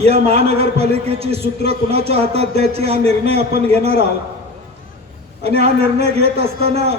या महानगरपालिकेची सूत्र कुणाच्या हातात द्यायची हा निर्णय आपण घेणार आहोत। आणि हा निर्णय घेत असताना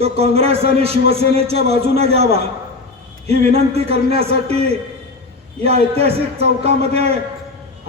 तो काँग्रेस आणि शिवसेनेच्या बाजूने घ्यावा ही विनंती करण्यासाठी या ऐतिहासिक चौकामध्ये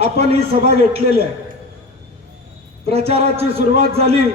आपण ही सभा घेतलेली आहे। प्रचाराची सुरुवात झाली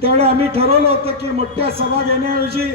त्यावेळी आम्ही ठरवलं होतं की मोठ्या सभा घेण्याऐवजी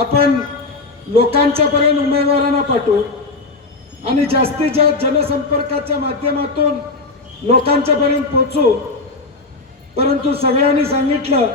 आपण लोकांच्या पर्यंत उमेदवारांना पाठवू आणि जास्तीत जास्त जनसंपर्काच्या माध्यमातून लोकांच्या पर्यंत पोहोचू। परंतु सगळ्यांनी सांगितलं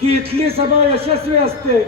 की इथली सभा यशस्वी असते।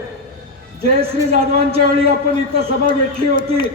जयश्री जाधवांच्या वेळी आपण इथं सभा घेतली होती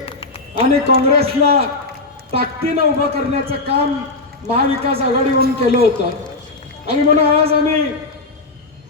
आणि काँग्रेसला ताकदीनं उभं करण्याचं काम महाविकास आघाडीकडून केलं होतं। आणि म्हणून आज आम्ही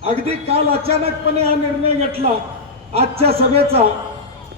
अगदी काल अचानकपणे हा निर्णय घेतला आजच्या सभेचा।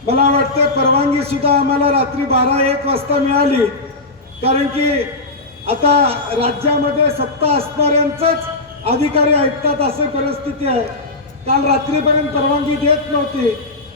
मला वाटतं परवानगी सुद्धा आम्हाला रात्री 12-1 वाजता मिळाली, कारण की आता राज्यामध्ये सत्ता असणाऱ्यांचंच अधिकारी ऐकतात अशी परिस्थिती आहे। काल रात्रीपर्यंत परवानगी देत नव्हती,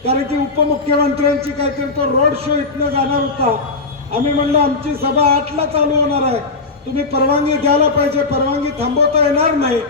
कारण की उपमुख्यमंत्र्यांची काहीतरी तो रोड शो इथनं जाणार होता। आम्ही म्हणलं आमची सभा 8ला चालू होणार आहे, तुम्ही परवानगी द्यायला पाहिजे, परवानगी थांबवता येणार नाही।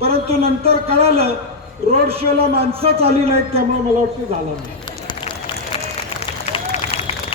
परंतु नंतर कळालं रोड शोला माणसंच आली नाहीत, त्यामुळे मला वाटतं झालं नाही।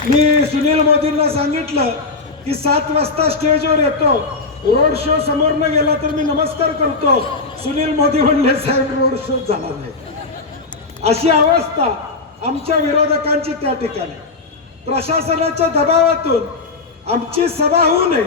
मी सुनील मोदींना सांगितलं की 7 वाजता स्टेजवर येतो, रोड शो समोर न गेला तर मी नमस्कार करतो। सुनील मोदी म्हणले साहेब रोड शो झाला नाही। अशी अवस्था आमच्या विरोधकांची त्या ठिकाणी। प्रशासनाच्या दबावातून आमची सभा होऊ नये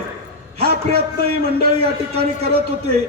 हा प्रयत्न ही मंडळी या ठिकाणी करत होते।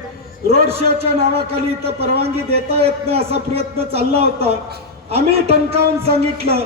रोड शोच्या नावाखाली इथं परवानगी देता येत नाही असा प्रयत्न चालला होता। आम्ही ठणकावून सांगितलं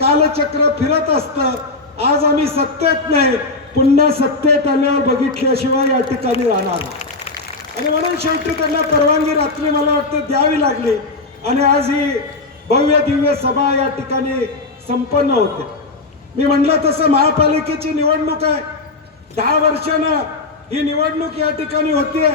कालचक्र फिरत असतं, आज आम्ही सत्तेत नाही, पुन्हा सत्तेत आल्यावर बघितल्याशिवाय या ठिकाणी राहणार। आणि म्हणून शेवटी त्यांना परवानगी रात्री मला वाटतं द्यावी लागली आणि आज ही भव्य दिव्य सभा या ठिकाणी संपन्न होते। मी म्हणलं तसं महापालिकेची निवडणूक आहे, 10 वर्षानं ही निवडणूक या ठिकाणी होतीये।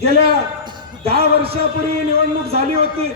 गेल्या 10 वर्षापूर्वी ही निवडणूक झाली होती।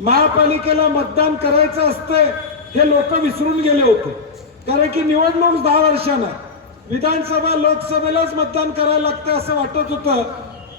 महापालिकेला मतदान करायचं असते हे लोक विसरून गेले होते, कारण की निवडणूक 10 वर्षानं, विधानसभा लोकसभेलाच मतदान करायला लागते असं वाटत होतं,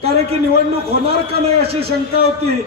कारण की निवडणूक होणार का नाही अशी शंका होती।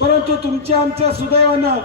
परंतु तुमच्या आमच्या सुदैवानं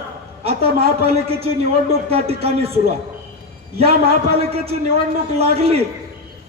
आता महापालिकेची निवडणूक त्या ठिकाणी सुरू आहे। या महापालिकेची निवडणूक लागली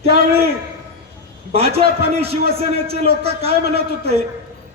त्यावेळी भाजप आणि शिवसेनेचे लोक काय म्हणत होते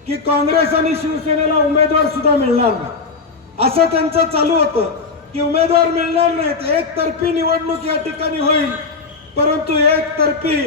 की काँग्रेस आणि शिवसेनेला उमेदवार सुद्धा मिळणार नाही, असं त्यांचं चालू होतं की उमेदवार मिळणार नाहीत, एकतर्फी निवडणूक या ठिकाणी होईल। परंतु एकतर्फी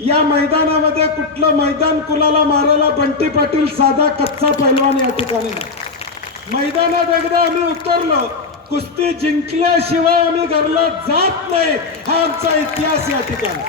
या मैदानामध्ये कुठलं मैदान कुणाला मारायला बंटी पाटील साधा कच्चा पैलवान या ठिकाणी नाही। मैदानात एकदा आम्ही उतरलो, कुस्ती जिंकल्याशिवाय आम्ही घरला जात नाही हा आमचा इतिहास या ठिकाणी।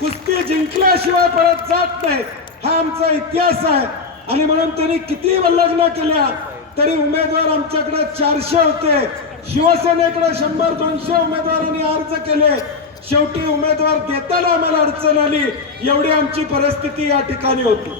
कुस्ती जिंकल्याशिवाय परत जात नाही हा आमचा इतिहास आहे। आणि म्हणून त्यांनी किती वल्लग्न केल्या तरी उमेदवार आमच्याकडे 400 होते, शिवसेनेकडे 100-200 उमेदवारांनी अर्ज केले। शेवटी उमेदवार देताना आम्हाला अडचण आली, एवढी आमची परिस्थिती या ठिकाणी होती।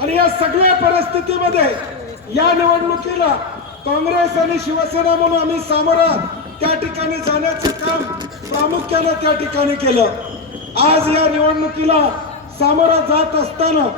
आणि या सगळ्या परिस्थितीमध्ये या निवडणुकीला काँग्रेस आणि शिवसेना म्हणून आम्ही सामोरं त्या ठिकाणी जाण्याचं काम प्रामुख्याने त्या ठिकाणी केलं। आज या निवडणुकीला सामोरं जात असताना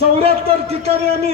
74 ठिकाणी आम्ही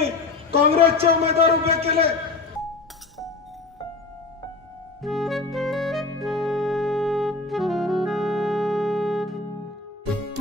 काँग्रेसचे उमेदवार उभे केले।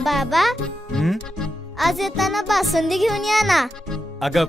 बाबा, आज येताना बासुंदी घेऊन या ना। अगं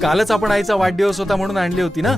कालच आपण आईचा वाढदिवस होता म्हणून आणली होती ना।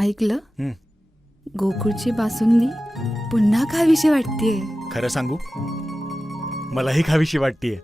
ऐकलं, गोकुळची बासुंदी पुन्हा खावीशी वाटतेय। खरं सांगू, मलाही खावीशी वाटतेय।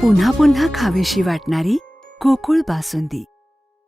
पुन्हा पुन्हा खावीशी वाटणारी गोकुळ बासुंदी।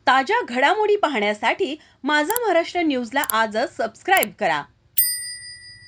ताज्या घडामोडी पाहण्यासाठी माझा महाराष्ट्र न्यूजला आजच सबस्क्राईब करा।